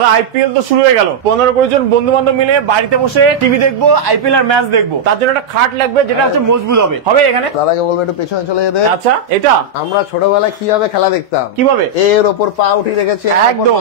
IPL তো শুরু হয়ে গেল। 15-20 জন বন্ধু বান্ধব মিলে বাড়িতে বসে টিভি দেখবো, আইপিএল আর ম্যাচ দেখবো। তার জন্য একটা খাট লাগবে যেটা হচ্ছে মজবুত হবে। হবে এখানে দাদাকে বলবো একটু পেছনে চলে যেতে। আচ্ছা, এটা আমরা ছোটবেলায় কিভাবে খেলা দেখতাম, কিভাবে এর ওপর পা উঠে রেখেছি, একদম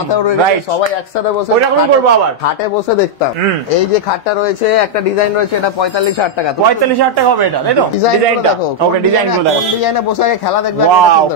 সবাই একসাথে বসে ওইটা আমি করবো। আবার খাটে বসে দেখতাম। এই যে খাটটা রয়েছে, একটা ডিজাইন রয়েছে, এটা 45,000 টাকা। 45,000 টাকা হবে এটা, তাই তো? ডিজাইনটা দেখো, ওকে, ডিজাইন গুলো দেখো, কোন ডিজাইনে বসে আগে খেলা দেখবে।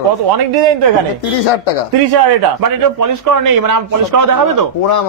কত অনেক ডিজাইন তো এখানে। 30,000 টাকা। 30,000 এটা, বাট এটা পলিশ করা নেই, মানে পলিশ করা দেখাবে তো? পোড়া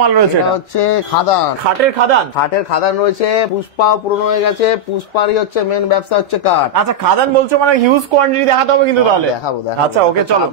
মাল রয়েছে। এটা হচ্ছে খাদান, খাটের খাদান রয়েছে। পুষ্পাও পুরনো হয়ে গেছে, পুষ্পারই হচ্ছে মেন ব্যবসা হচ্ছে কাঠ। আচ্ছা, খাদান বলছো মানে হিউজ কোয়ান্টিটি দেখাতে হবে কিন্তু তাহলে। দেখাবো। আচ্ছা, ওকে, চলো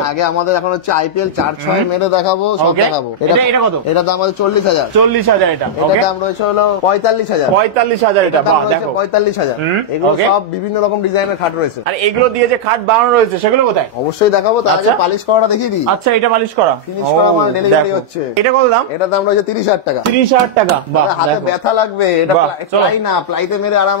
আগে আমাদের এখন হচ্ছে আইপিএল 4-6 মেরে দেখাবো, সব দেখাবো। এটা কত? এটা দাম আছে 40,000। 40,000 এটা। এটা দাম রয়েছে হলো 45,000। 45,000 এটা। বাহ, দেখো 45,000। এগুলো সব বিভিন্ন রকম ডিজাইনের খাট রয়েছে। আর এগুলো দিয়ে যে খাট বানানো রয়েছে সেগুলো কোথায়? অবশ্যই দেখাবো, তার আগে পালিশ করাটা দেখিয়ে দিই। আচ্ছা, এটা পালিশ করা, ফিনিশ করা মানে ডেলিভারি হচ্ছে। এটা কত দাম? এটা দাম রয়েছে 30,000 টাকা। 30,000 টাকা। বাহ, হাতে ব্যথা লাগবে, এটা প্লাই না, প্লাইতে মেরে আরাম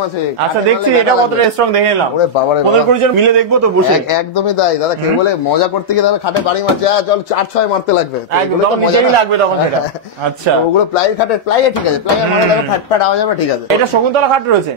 আছে। আচ্ছা, দেখছি এটা কতটা স্ট্রং দেখে নিলাম। ওরে বাবা রে, 15-20 জন মিলে দেখবো তো বসে। একদমই তাই দাদা। কেউ বলে মজা করতে গিয়ে তাহলে খাটে বাড়ি মারছে, চল 4-6 মারতে লাগবে, এগুলো তো মজাই লাগবে তখন সেটা। আচ্ছা, ওগুলো প্লাই খাটে, প্লাইয়ে ঠিক আছে, প্লাইয়ে মারা যাবে, ফ্যাট আওয়াজ হবে, ঠিক আছে। এটা শকুন্তলা খাট রয়েছে।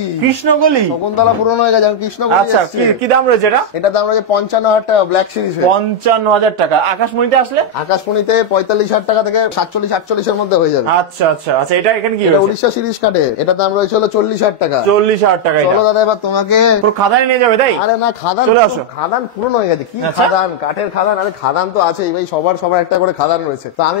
কৃষ্ণগলি শকুন্তলা পুরনো হয়ে গেছে, কৃষ্ণগলি। আচ্ছা, কি দাম রয়েছে এটা? এটা দাম রয়েছে 55,000 টাকা, ব্ল্যাক সিরিজ। 55,000 টাকা। আকাশমণিতে আসলে? আকাশমণিতে 45,000 টাকা থেকে 47-48 এর মধ্যে হয়ে যাবে। আচ্ছা আচ্ছা আচ্ছা, এটা এখানে কি? উড়িষ্যা সিরিজ কাটে, এটা দাম রয়েছে হলো 40,000 টাকা। 40,000 টাকা। চলো দাদা, এবার তোমাকে পুরো খাদানে নিয়ে যাবে, তাই? আরে না, খাদান চলে আসো। খাদান পুরনো হয়ে গেছে। কি খাদান? কাঠের খাদান। আরে খাদান তো আছেই ভাই, সবার একটা করে খাদান রয়েছে। তো আমি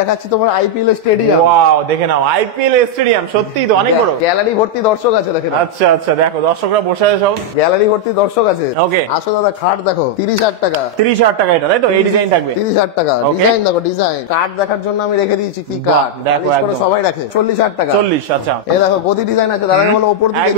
দেখাচ্ছি তোমার আইপিএল স্টেডিয়াম। ওয়াও, দেখে নাও আইপিএল স্টেডিয়াম, সত্যিই তো অনেক বড়। গ্যালারি ভর্তি দর্শক আছে, দেখেন। আচ্ছা আচ্ছা, দেখো দর্শকরা বসে আছে সব, গ্যালারি ভর্তি দর্শক আছে। ওকে, আসো দাদা, খাট দেখো 30,000 টাকা। 30,000 টাকা এটা, তাই তো? এই ডিজাইন থাকবে 30,000 টাকা। ডিজাইন দেখো, ডিজাইন। কাঠ দেখার জন্য আমি রেখে দিয়েছি। কি কাঠ দেখো, সবাই রাখে। 40,000 টাকা। 40। আচ্ছা, এই দেখো গদি ডিজাইন আছে। দাদা বলো উপর দিকে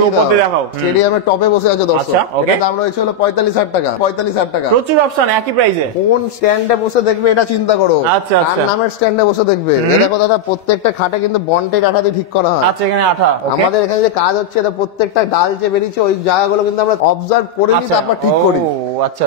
দেখাও। স্টেডিয়ামের টপে বসে আছে দর্শক। এটা দাম রয়েছে হলো 45,000 টাকা। 45,000 টাকা। প্রচুর অপশন একই প্রাইসে। কোন স্ট্যান্ডে বসে দেখবে এটা চিন্তা করো। আচ্ছা আচ্ছা, কার নামের স্ট্যান্ডে বসে দেখবে। এই দেখো দাদা, প্রত্যেকটা খাটে কিন্তু বন্টেড আঠা দিয়ে ঠিক করা হয়। আচ্ছা, এখানে আঠা। আমাদের এখানে যে কাজ হচ্ছে, এটা প্রত্যেকটা ডাল যে বেরিয়েছে ওই জায়গাগুলো কিন্তু আমরা অবজার্ভ করে নিই, তারপর ঠিক করি। আচ্ছা,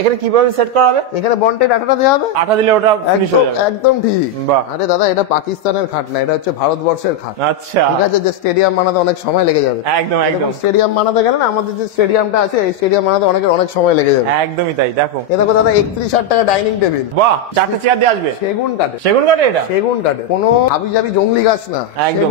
এখানে কিভাবে সেট করা হবে? এখানে বন্টেড আঠাটা দেওয়া হবে। আঠা দিলে ওটা ফিনিশ হয়ে যাবে। একদম ঠিক। আরে দাদা, এটা পাকিস্তানের খাট না, এটা হচ্ছে ভারতবর্ষের খাট। আচ্ছা, ঠিক আছে, যে স্টেডিয়াম বানাতে অনেক সময় লেগে যাবে। একদম একদম। স্টেডিয়াম বানাতে গেলে না, আমাদের যে স্টেডিয়ামটা আছে, এই স্টেডিয়াম বানাতে অনেক সময় লেগে যাবে। একদমই তাই। দেখো, এ দেখো দাদা, 31,000 টাকা ডাইনিং টেবিল। বাহ, 4টে চেয়ার দিয়ে আসবে। সেগুন কাঠে। সেগুন কাঠে এটা? সেগুন কাঠে, কোনো হাবিজাবি জঙ্গলি গাছ না, একদম।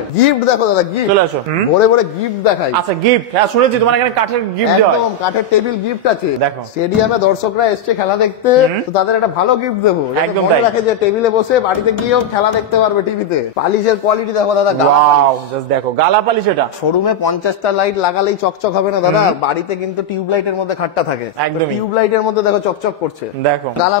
গিফট দেখো দাদা, গিফট। চলে আসো, ভরে গিফট দেখাই। আচ্ছা, গিফট। হ্যাঁ, শুনেছি তোমার এখানে কাঠের গিফট দেওয়া হয়। একদম কাঠের টেবিল গিফট আছে। দেখো, স্টেডিয়ামে দর্শকরা এসছে খেলা দেখতে, তো তাদের একটা ভালো গিফট দেবো। একদম মনে রাখে যে টেবিলে বসে বাড়িতে গিয়েও খেলা দেখতে পারবে টিভিতে। পালিশের কোয়ালিটি দেখো দাদা। ওয়াও, জাস্ট দেখো, গালা পালিশ এটা। শোরুমে 50টা লাইট লাগালেই চকচক হবে না দাদা, বাড়িতে কিন্তু টিউব লাইটের মধ্যে খাটটা থাকে। একদম, টিউব লাইটের মধ্যে দেখো চকচক করছে। দেখো, গালা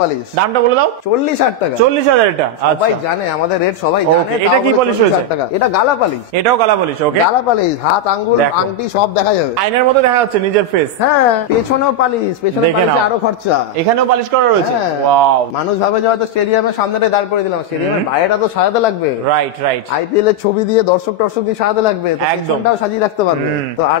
পালিশ। দামটা বলে দাও। 40,000 টাকা। 40,000 এটা? সবাই জানে আমাদের রেট, সবাই জানে। এটা কি পলিশ হয়েছে? এটা গালা পালিশ। এটাও গালা পালিশ। ওকে, গালা পালিশ, হাত আঙ্গুল আংটি সব দেখা যাবে। আয়নার মতো দেখা যাচ্ছে নিজের ফেস। হ্যাঁ, পেছনেও পালিশ, পেছনে পালিশ আরো খরচা। এখানেও পালিশ করা রয়েছে। ওয়াও, মানুষ ভাবে যে হয়তো স্টেডিয়ামের সামনেটাই দাঁড় করে দিলাম, স্টেডিয়ামের বাইরেটা তো সাজাতে লাগবে। Right right. আইপিএল এর ছবি দিয়ে দর্শক দিয়ে সাজাতে লাগবে, একদমটাও সাজিয়ে রাখতে পারবে। তো আর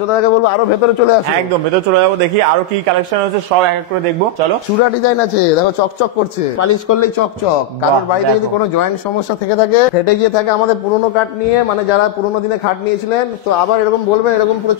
যদি বলবো আরো ভেতরে চলে আসো। একদম ভেতরে চলে যাবো, দেখি আরো কি কালেকশন আছে, সব এক এক করে দেখবো। চলো। চূড়া ডিজাইন আছে, দেখো চকচক করছে, পালিশ করলেই চকচক। কারোর বাড়িতে যদি কোনো জয়েন্ট সমস্যা থেকে থাকে, ফেটে গিয়ে থাকে, আমাদের পুরোনো কাঠ নিয়ে, মানে যারা পুরোনো দিনে খাট নিয়েছিলেন, তো আবার এরকম বলবেন, এরকম পুরো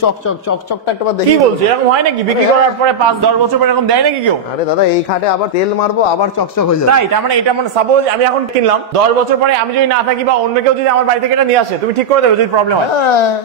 চকচকটা একটা দেখি। কি বলছো, এরকম হয় নাকি? বিক্রি করার পরে 5-10 বছর পরে এরকম দেয় নাকি কেউ? আরে দাদা, এই খাটে আবার তেল মারবো, আবার চকচক হয়ে যাবে। তাই? তার মানে এটা মানে সাপোজ আমি এখন কিনলাম, 10 বছর পরে আমি যদি না থাকি বা অন্য কেউ যদি আমার বাড়ি থেকে এটা নিয়ে আসে, তুমি ঠিক করে দেবে যদি প্রবলেম হয়?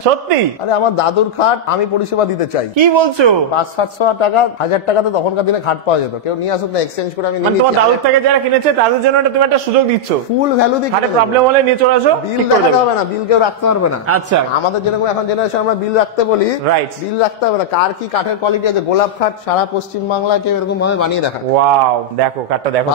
সত্যি? আরে আমার দাদুর খাট আমি পরিষেবা দিতে চাই। কি বলছো? 500-700 টাকা, 1000 টাকাতে তখনকার দিনে খাট পাওয়া যেত। কেউ নিয়ে আসুক না, এক্সচেঞ্জ করে আমি নিয়ে। তোমার দাদুর থেকে যারা কিনেছে তাদের জন্য তুমি একটা সুযোগ দিচ্ছ, ফুল ভ্যালু দিয়ে। খাটে প্রবলেম হলে নিয়ে চলে আসো, বিল দেখাতে হবে না, বিল কেউ রাখতে পারবে না। আচ্ছা, আমাদের যেরকম এখন জেনারেশন আমরা বিল রাখতে বলি, রাইট, বিল রাখতে হবে না। কার কি কাঠের কোয়ালিটি আছে, গোলাপ খাট সারা পশ্চিম বাংলায় কেউ এরকম ভাবে বানিয়ে দেখা। ওয়াও, দেখো কাঠটা দেখো,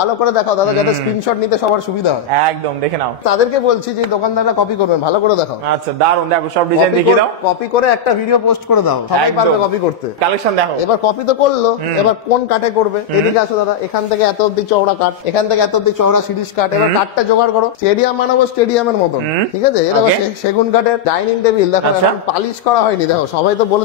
ভালো করে দেখাও দাদা, যাতে স্ক্রিনশট নিতে সবার সুবিধা হয়। একদম দেখে নাও। তাদেরকে বলছি যে দোকানদাররা কপি করবেন, ভালো করে দেখাও। আচ্ছা, দারুন। দেখো সব ডিজাইন দেখিয়ে দাও, কপি করে একটা ভিডিও পোস্ট করে দাও, সবাই পারবে কপি করতে। কালেকশন দেখো। এবার কপি তো করলো, এবার কোন কাঠে করবে? এদিকে আসো দাদা, এখান থেকে এত অব্দি চওড়া কাঠ, এখান থেকে এত অব্দি চওড়া সিরিজ কাঠ। এবার কাঠটা জোগাড় করো, স্টেডিয়াম বানাবো স্টেডিয়ামের মতন, ঠিক আছে? এটা সেগুন কাঠের ডাইনিং টেবিল। দেখো এখন পালিশ করা হয়নি, দেখো সবাই তো বলে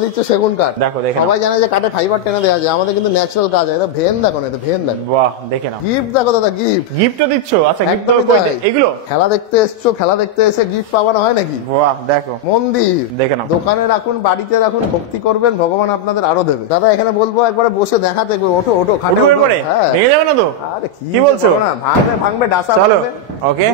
দিচ্ছে সেগুন কাঠ। সবাই জানে যে কাঠে ফাইবার টেনে দেওয়া যায়, আমাদের কিন্তু ন্যাচারাল কাজ। এটা ভেন দেখো না, এটা ভেন দেখো। বাহ, দেখে নাও। গিফট দেখো দাদা, গিফট। গিফটও দিচ্ছ? আচ্ছা, গিফট একদমই তাই। এগুলো খেলা দেখতে এসছো, খেলা দেখতে এসে গিফট পাওয়ানো হয় নাকি? বাহ, দেখো মন্দির দেখে নাও। দোকানে রাখুন, বাড়িতে রাখুন, ভক্তি করবেন, ভগবান আপনাদের আরো দেবে। দাদা এখানে বলবো একবারে বসে দেখাতে, ওঠো ওঠো খাটে উঠবে ওঠো। পরে হ্যাঁ, ভেঙে যাবে না তো? আরে কি বলছো? না, ভাঙবে ভাঙবে, ডাসা চলো। ভাঙবে। ওকে,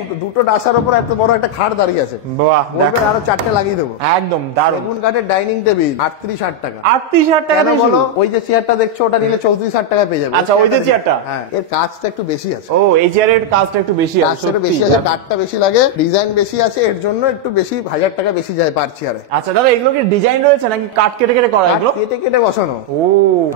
দুটো ডাসার উপর এত বড় একটা খাট দাঁড়িয়ে আছে। বাহ, দেখো বলবেন আরো 4টে লাগিয়ে দেবো। একদম দারুণ। সেগুন কাঠের ডাইনিং টেবিল 38,000 টাকা। 38,000 টাকা কেন দিয়ে বলো? শুরু? ওই যে চেয়ারটা দেখছো ওটা নিলে 34,000 টাকা পেয়ে যাবে। আচ্ছা, ওই যে চেয়ারটা? হ্যাঁ, এর কাজটা একটু বেশি আছে। ও, এই চেয়ারের কাজটা একটু বেশি আছে। কাজটা সত্যি, বেশি আছে, দেখো। কাঠটা বেশি লাগে, ডিজাইন বেশি আছে, এর জন্য একটু বেশি 1,000 টাকা বেশি যায় পার চেয়ারে। আচ্ছা দাদা, এগুলো কি ডিজাইন রয়েছে নাকি কাট কেটে কেটে করা এগুলো? কেটে কেটে বসানো। ও,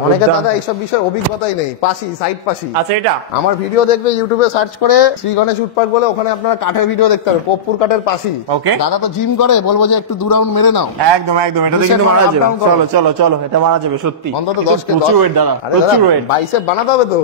অনেকে দুর্দান্ত। দাদা এইসব বিষয়ে অভিজ্ঞতাই নেই। পাশি, সাইড পাশি। আচ্ছা, এটা আমার ভিডিও দেখবে ইউটিউবে সার্চ করে শ্রী গণেশ উটপাক বলে, ওখানে আপনারা কাঠের ভিডিও দেখতে হবে, কপ্পুর কাঠের পাশি। ওকে। দাদা তো জিম করে, বলবো যে একটু 2 রাউন্ড মেরে নাও। একদম একদম, এটাতে বুঝছেন, কিন্তু মারা up যাবে। down করো। চলো চলো চলো, এটা মারা যাবে সত্যি। অন্তত কিন্তু 10 কে প্রচুর 10 ওয়েট দাদা, আরে প্রচুর দাদা, ওয়েট। বাইসেপ বানাতে হবে তো,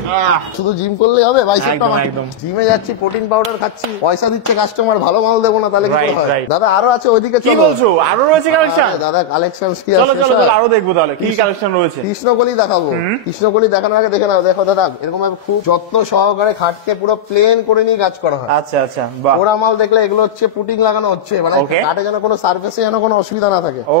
শুধু জিম করলেই হবে? বাইসেপটা একদম, বানাতে একদম। জিমে যাচ্ছি, প্রোটিন পাউডার খাচ্ছি, পয়সা দিচ্ছে কাস্টমার, ভালো মাল দেবো না তাহলে কি করে Right, হয়? right. দাদা আরো আছে, ওইদিকে কি চলো। বলছো? আরো রয়েছে কালেকশন? আরে দাদা কালেকশন কি চলো আছে? চলো চলো, আরো দেখবো তাহলে কি কালেকশন রয়েছে। কৃষ্ণকলি দেখাবো। কৃষ্ণকলি দেখানোর আগে দেখে নাও, দেখো দাদা এরকম ভাবে খুব যত্ন সহকারে খাটকে পুরো প্লেন করে নিয়ে কাজ করা হয়। আচ্ছা আচ্ছা, বাহ। ওরা মাল দেখলে এগুলো হচ্ছে পুটিং লাগানো হচ্ছে, মানে Okay. কাঠে যেন কোনো সার্ফেসে যেন কোনো অসুবিধা না থাকে। ও,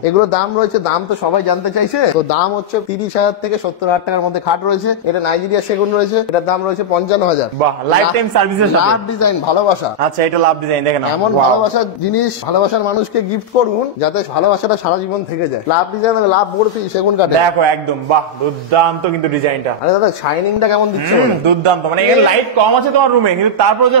এগুলো দাম রয়েছে, দাম তো সবাই জানতে চাইছে, তো দাম হচ্ছে 30,000 থেকে 70,000 টাকার মধ্যে খাট রয়েছে। এটা নাইজেরিয়া সেগুন রয়েছে, এটার দাম রয়েছে 55,000। বাহ, লাইফ টাইম সার্ভিসের সাথে। লাভ ডিজাইন, ভালোবাসা। আচ্ছা, এটা লাভ ডিজাইন, দেখেন এমন ভালোবাসার জিনিস, ভালোবাসার মানুষকে গিফট করুন যাতে ভালোবাসাটা সারা জীবন থেকে যায়। লাভ ডিজাইন, লাভ বরফি সেগুন কাঠে। দেখো একদম, বাহ, দুর্দান্ত কিন্তু ডিজাইনটা। আরে দাদা শাইনিংটা কেমন দিচ্ছে বলো? দুর্দান্ত, মানে এখানে লাইট কম আছে তোমার রুমে, কিন্তু তারপর যে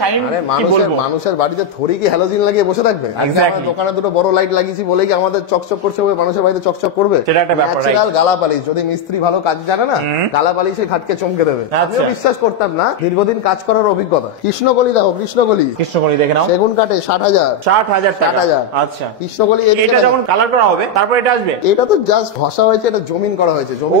শাইন, আরে কি বলবো। মানুষের বাড়িতে থরি কি হ্যালোজিন লাগিয়ে বসে থাকবে? আজকে Exactly. আমরা দোকানে দুটো বড় লাইট লাগিয়েছি বলে কি আমাদের চকচক করছে বলে মানুষের বাড়িতে চকচক করবে? সেটা একটা ব্যাপার, ন্যাচারাল গালা পালিশ, যদি মিস্ত্রি ভালো কাজ জানে না, গালা পালিশ সেই খাটকে চমকে দেবে। আচ্ছা। আমিও বিশ্বাস করতাম না, দীর্ঘদিন কাজ করার অভিজ্ঞতা। কৃষ্ণকলি দেখো, কৃষ্ণকলি কৃষ্ণকলি দেখে নাও, সেগুন কাঠে 60,000। 60,000 টাকা। 60,000। আচ্ছা, কৃষ্ণকলি এটা যখন কালার করা হবে তারপর এটা আসবে। এটা তো জাস্ট ঘষা হয়েছে, এটা জমিন করা হয়েছে, জমিন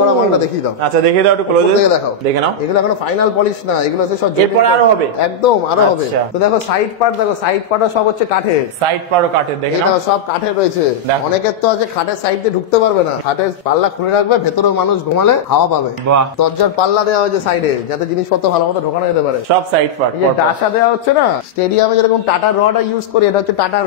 করা মালটা দেখিয়ে দাও। আচ্ছা, দেখিয়ে দাও একটু ক্লোজে, দেখে দেখাও, দেখে নাও। এগুলো এখনো ফাইনাল পলিশ না, এগুলো হচ্ছে সব এরপরে আরো হবে? একদম আরো হবে। আচ্ছা। তো দেখো সাইড পার্ট, দেখো সাইড পার্টটা সব হচ্ছে কাঠের। সাইড পারো কাঠের, দেখে নাও। এটা সব কাঠের রয়েছে। দেখো। অনেকের তো আছে খাটের সাইড দিয়ে ঢুকতে পারবে না, খাটের পাল্লা খুলে রাখবে, ভেতরেও মানুষ ঘুমালে হাওয়া পাবে। বাহ, দরজার পাল্লা দেওয়া হয়েছে সাইডে, যাতে জিনিসপত্র ভালো মতো ঢোকানো যেতে পারে। সব সাইড পার্ট। এই যে ডাসা দেওয়া হচ্ছে না, স্টেডিয়ামে যেরকম টাটার রড ইউজ করি, এটা হচ্ছে টাটার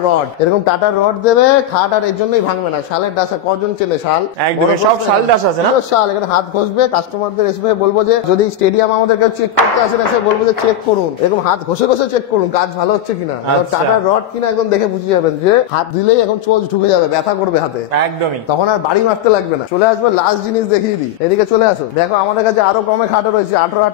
রড। এরকম টাটার রড দেবে, খাট আর এর জন্যই ভাঙবে না। শালের ডাসা কজন চেনে? শাল একদম, বড় সব প্রশ্ন। শাল ডাসা আছে না? পুরো শাল, এখানে হাত ঘষবে, কাস্টমারদের এসে বলবো যে যদি স্টেডিয়াম আমাদেরকে চেক করতে আসেন, এসে বলবো যে চেক করুন, এরকম হাত ঘষে ঘষে চেক করুন কাজ ভালো হচ্ছে কিনা। আচ্ছা। টাটার রড কিনা একদম দেখে বুঝে যাবেন যে হাত দিলেই এখন চোজ ঢুকে যাবে, ব্যথা করবে হাতে, একদমই। তখন আর বাড়ি মারতে লাগবে না। চলে আসবে, লাস্ট জিনিস দেখিয়ে দিই, এদিকে চলে আসো। দেখো আমাদের কাছে আরো কমে খাট রয়েছে, 18,000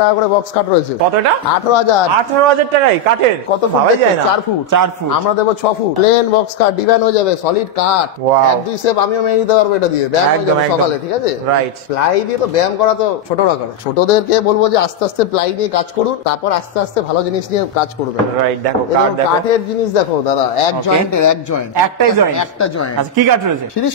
টাকা করে বক্স খাট রয়েছে। কতটা? 18,000। 18,000 টাকায় কাঠের? কত ফুট? ভাবাই যায় না। 4 ফুট। 4 ফুট। আমরা দেবো 6 ফুট। প্লেন বক্স কাঠ, ডিজাইন হয়ে যাবে, সলিড কাঠ। Wow. 1-2 স্টেপ আমিও মেনে নিতে পারবো এটা দিয়ে, ব্যায়াম হয়ে একদম, যাবে একদম। সকালে, ঠিক আছে? Right. প্লাই দিয়ে তো ব্যায়াম করা তো ছোটরা করে। ছোটদেরকে বলবো যে আস্তে আস্তে প্লাই নিয়ে কাজ করুন, তারপর আস্তে আস্তে ভালো জিনিস নিয়ে কাজ করবেন। রাইট, দেখো কাঠ, এরকম দেখো কাঠের জিনিস দেখো দাদা, এক Okay. জয়েন্টের, এক জয়েন্ট, একটাই জয়েন্ট? একটা জয়েন্ট। আচ্ছা, কি কাঠ রয়েছে? সিরিজ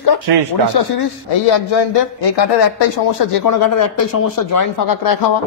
কাঠ, সিরিজ কাঠ। 1900 সিরিজ। এই এক জয়েন্টের, এই কাঠের একটাই সমস্যা, যে কোনো কাঠের একটাই সমস্যা, জয়েন্ট ফাঁকা ক্র্যাক হওয়া।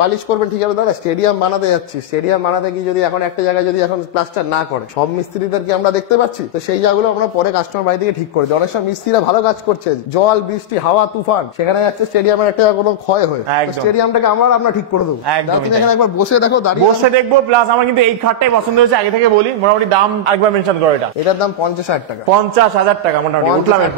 পালিশ করবেন ঠিক আছে দাদা। স্টেডিয়াম বানাতে যাচ্ছি, স্টেডিয়াম বানাতে গিয়ে যদি এখন একটা জায়গায় যদি এখন প্লাস্টার না করে, সব মিস্ত্রিদেরকে আমরা দেখতে পাচ্ছি, তো সেই জায়গাগুলো আমরা পরে কাস্টমার বাড়ি থেকে ঠিক করে দিই। অনেক সময় মিস্ত্রিরা ভালো কাজ করছে, জল বৃষ্টি হাওয়া তুফান, সেখানে যাচ্ছে স্টেডিয়ামের একটা কোনো ক্ষয় হয়ে, একদম। স্টেডিয়ামটাকে আমরা ঠিক করে দেবো। একদমই দাদা, তুমি তাই। এখানে একবার বসে দেখো, দাঁড়িয়ে বসে দেখবো, প্লাস আমার কিন্তু এই খাটটাই পছন্দ হয়েছে, আগে থেকে বলি। মোটামুটি দাম একবার মেনশন করো। এটা এটার দাম 50,000 টাকা। 50,000 টাকা মোটামুটি উঠলাম। 50,000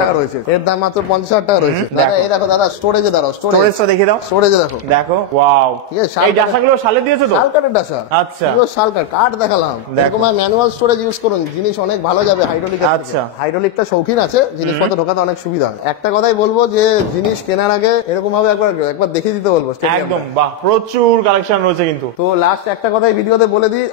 টাকা রয়েছে, এর দাম মাত্র 50,000 টাকা রয়েছে। দাদা এই দেখো দাদা, স্টোরেজে দাঁড়াও, স্টোরেজটা দেখিয়ে দাও। স্টোরেজে দেখো, দেখো, ওয়াও, ঠিক আছে, শাল এই কাঠের- ডাসাগুলো শালে দিয়েছো তো? শাল কাঠের ডাসা। আচ্ছা। পুরো শাল কাঠ, কাঠ দেখালাম। দেখো। এরকম ম্যানুয়াল স্টোরেজ ইউজ করুন, জিনিস অনেক ভালো যাবে হাইড্রোলিক। আচ্ছা। হাইড্রোলিকটা শৌখিন আছে, জিনিসপত্র ঢোকাতে অনেক সুবিধা হয়। একটা কথাই বলবো যে জিনিস কেনার আগে এরকম ভাবে একবার দেখে দিতে বলবো স্টেডিয়ামটা। একদম, বাহ, প্রচুর কালেকশন রয়েছে কিন্তু। তো লাস্ট একটা কথাই ভিডিওতে বলে দিই,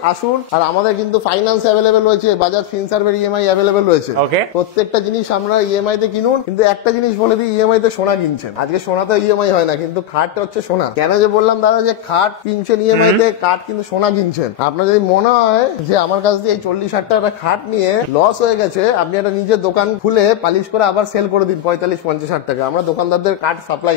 আসুন। আর আমাদের কিন্তু ফাইন্যান্স অ্যাভেলেবেল রয়েছে, বাজাজ ফিনসার্ভের ইএমআই অ্যাভেলেবেল রয়েছে। ওকে। প্রত্যেকটা জিনিস আমরা ইএমআই তে কিনুন, কিন্তু একটা জিনিস বলে দিই, ইএমআই তে সোনা কিনছেন। আজকে সোনাতে ইএমআই হয় না, কিন্তু খাটটা হচ্ছে সোনা। কেন যে বললাম দাদা যে খাট কিনছেন ইএমআই তে, কাঠ কিন্তু সোনা কিনছেন। আপনার যদি মনে হয় যে আমার কাছ দিয়ে এই 40,000 টাকা খাট নিয়ে লস হয়ে গেছে, আপনি একটা নিজের দোকান খুলে পালিশ করে আবার সেল করে দিন 45-50,000 টাকা। আমরা দোকানদারদের কাঠ সাপ্লাই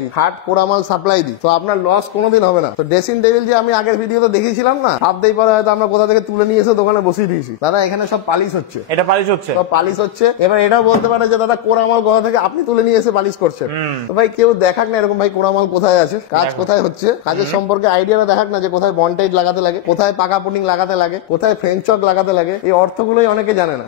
দিই, খাট পোড়ামাল সাপ্লাই দিই, তো আপনার লস কোনোদিন হবে না। তো ড্রেসিং টেবিল যে আমি আগের ভিডিওতে দেখিয়েছিলাম না, ভাবতেই পারে হয়তো আমরা কোথা থেকে তুলে নিয়ে এসে দোকানে বসিয়ে দিয়েছি। দাদা এখানে সব পালিশ হচ্ছে, এটা পালিশ হচ্ছে? সব পালিশ হচ্ছে। এবার এটাও বলতে পারে যে দাদা কোড়ামাল কোথা থেকে আপনি তুলে নিয়ে এসে পালিশ করছেন। তো ভাই কেউ দেখাক না এরকম, ভাই কোড়ামাল কোথায় আছে, কাজ কোথায় হচ্ছে, কাজের সম্পর্কে আইডিয়াটা দেখাক না যে কোথায় বন্ডাইট লাগাতে লাগে, কোথায় পাকা পুটিং লাগাতে লাগে, কোথায় ফ্রেঞ্চ চক লাগাতে লাগে। এই অর্থগুলোই অনেকে জানে না।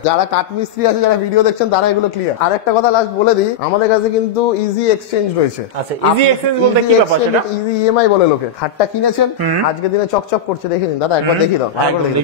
যারা কাঠমিস্ত্রি আছে, যারা ভিডিও দেখছেন, তারা এগুলো ক্লিয়ার। আর একটা কথা লাস্ট বলে দিই, আমাদের কাছে কিন্তু ইজি এক্সচেঞ্জ রয়েছে। আচ্ছা, ইজি এক্সচেঞ্জ বলতে কি ব্যাপার সেটা? ইজি ইএমআই বলে লোকে। খাটটা কিনেছেন, আজকে দিনে চকচক করছে, দেখে নিন দাদা, একবার দেখি দাও,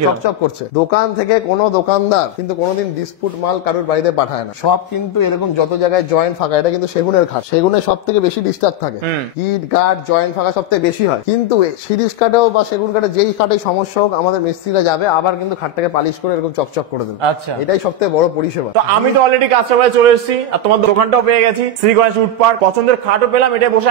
চকচক করছে। দোকান থেকে কোনো দোকানদার কিন্তু কোনোদিন ডিসপুট মাল কারোর বাড়িতে পাঠায় না। সব কিন্তু এরকম যত জায়গায় জয়েন্ট ফাঁকা, এটা কিন্তু সেগুনের খাট, সেগুনে সব থেকে বেশি ডিস্টার্ব থাকে, ইট গার্ড জয়েন্ট ফাঁকা সব থেকে বেশি হয়। কিন্তু সিরিজ কাটেও বা সেগুন কাটে যেই কাটে সমস্যা হোক, আমাদের মিস্ত্রিরা যাবে আবার কিন্তু খাটটাকে পালিশ করে এরকম চকচক করে দেবে। আচ্ছা, এটাই সব থেকে বড় পরিষেবা। তো আমি তো অলরেডি কাস্টমারে চলে এসেছি, আর তোমার দোকানটাও পেয়ে গেছি, শ্রীগণেশ উটপাড়। পছন্দের খাটও পেলাম, এটা বসে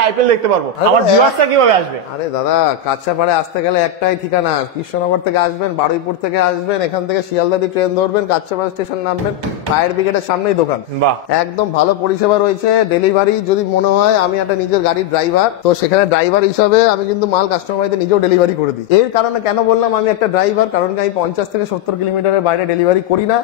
আইপিএল দেখতে পারবো। আমার ভিউয়ার্সটা কিভাবে আসবে? আরে দাদা, কাঁচাপাড়ে আসতে গেলে একটাই ঠিকানা, কৃষ্ণনগর থেকে আসবেন, বারুইপুর থেকে আসবেন, এখান থেকে শিয়ালদাদি ট্রেন ধরবেন, কাঁচাপাড়া স্টেশন নামবেন, ফায়ার ব্রিগেডের সামনেই দোকান। বাহ, একদম ভালো পরিষেবা রয়েছে। ডেলিভারি যদি মনে হয়, আমি একটা নিজের গাড়ির ড্রাইভার, তো সেখানে ড্রাইভার হিসাবে আমি কিন্তু মাল কাস্টমার বাড়িতে নিজেও ডেলিভারি করে দিই। এর কারণে কেন বললাম আমি একটা ড্রাইভার, কারণ আমি 50 থেকে 70 কিলোমিটারের বাইরে ডেলিভারি করি না।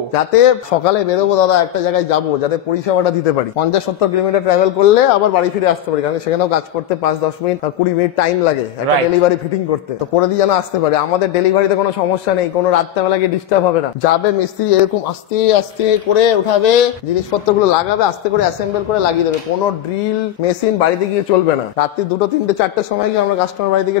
যাতে সকালে বেরোবো দাদা, একটা জায়গায় যাবো, যাতে পরিষেবাটা দিতে পারি। 50-70 কিলোমিটার ট্রাভেল করলে আবার বাড়ি ফিরে আসতে পারি, কারণ সেখানেও কাজ করতে 5-10 মিনিট 20 মিনিট টাইম লাগে একটা ডেলিভারি ফিটিং করতে। তো করে দিয়ে যেন আসতে পারে। আমাদের ডেলিভারিতে কোনো সমস্যা নেই, কোনো রাত্রেবেলা গিয়ে ডিস্টার্ব হবে না। যাবে মিস্ত্রি, এরকম আস্তে আস্তে করে উঠাবে, জিনিসপত্রগুলো লাগাবে, আস্তে করে অ্যাসেম্বল করে লাগিয়ে দেবে। কোনো ড্রিল মেশিন বাড়িতে গিয়ে চলবে না। রাত্রি 2, 3, 4টের সময় গিয়ে আমরা কাস্টমার বাড়ি থেকে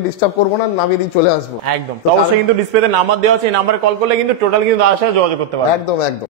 ডিস্টার্ব করবো না, নামিয়ে দিয়ে চলে আসবো। একদম। তো অবশ্যই কিন্তু ডিসপ্লেতে নাম্বার দেওয়া আছে, এই নাম্বারে কল করলে কিন্তু টোটাল কিন্তু তার সাথে যোগাযোগ করতে পারবে। একদম একদম।